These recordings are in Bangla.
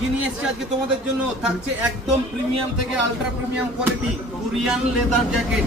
কি নিয়ে এসেছি আজকে তোমাদের জন্য? থাকছে একদম প্রিমিয়াম থেকে ultra premium quality Korean leather jacket,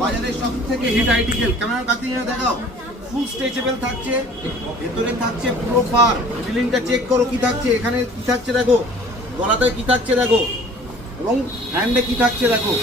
বাজারের সব থেকে হিট আর্টিকেল। ক্যামেরার কাছে নিয়ে দেখাও। ফুল স্ট্রেচেবল থাকছে, ভেতরে থাকছে পুরো ফার। সিলিংটা চেক করো কি থাকছে, এখানে কি থাকছে দেখো, গলাতে কি থাকছে দেখো, এবং হ্যান্ডে কি থাকছে দেখো।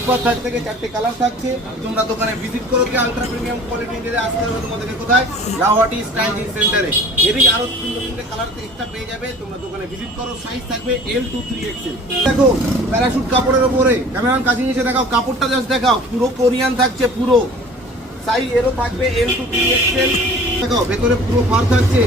উপর থেকে 4টে কালার থাকছে। তোমরা দোকানে ভিজিট করো, কি আলট্রা প্রিমিয়াম কোয়ালিটি নিয়ে আসতে হবে তোমাদেরকে। কোথায়? লাউহাটি স্টাইল জিন্স সেন্টারে। এরই আরো সুন্দর সুন্দর কালার এক্সট্রা পেয়ে যাবে। তোমরা দোকানে ভিজিট করো। সাইজ থাকবে L to 3XL। দেখো প্যারাশুট কাপড়ের উপরে, ক্যামেরার কাছে নিয়ে দেখাও, কাপড়টা জাস্ট দেখাও, পুরো কোরিয়ান থাকছে পুরো। সাইজ এরও থাকবে L to 3XL। দেখো ভেতরে পুরো ফার থাকছে,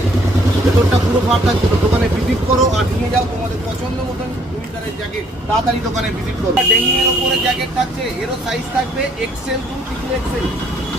ভেতরটা পুরো ফার থাকছে। তো দোকানে ভিজিট করো আর নিয়ে যাও তোমাদের পছন্দ মতন উইন্টারের জ্যাকেট। তাড়াতাড়ি দোকানে ভিজিট করো। ডেনিম এর উপরে জ্যাকেট থাকছে, এরও সাইজ থাকবে XL to 3XL।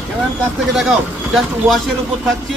ক্যামেরার কাছ থেকে দেখাও, জাস্ট ওয়াশের উপর থাকছে।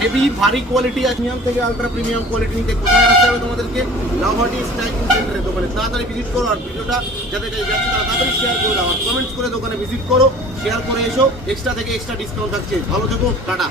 হেভি ভারী কোয়ালিটি, প্রিমিয়াম থেকে আলট্রা প্রিমিয়াম কোয়ালিটি নিতে কোথায় আসতে হবে তোমাদেরকে? লাউহাটি স্টাইল সেন্টারে দোকানে তাড়াতাড়ি ভিজিট করো। আর ভিডিওটা যাদের কাছে যাচ্ছে তারা তাড়াতাড়ি শেয়ার করে দাও। আর কমেন্টস করে দোকানে ভিজিট করো, শেয়ার করে এসো। এক্সট্রা থেকে এক্সট্রা ডিসকাউন্ট থাকছে। ভালো থেকো, টাটা।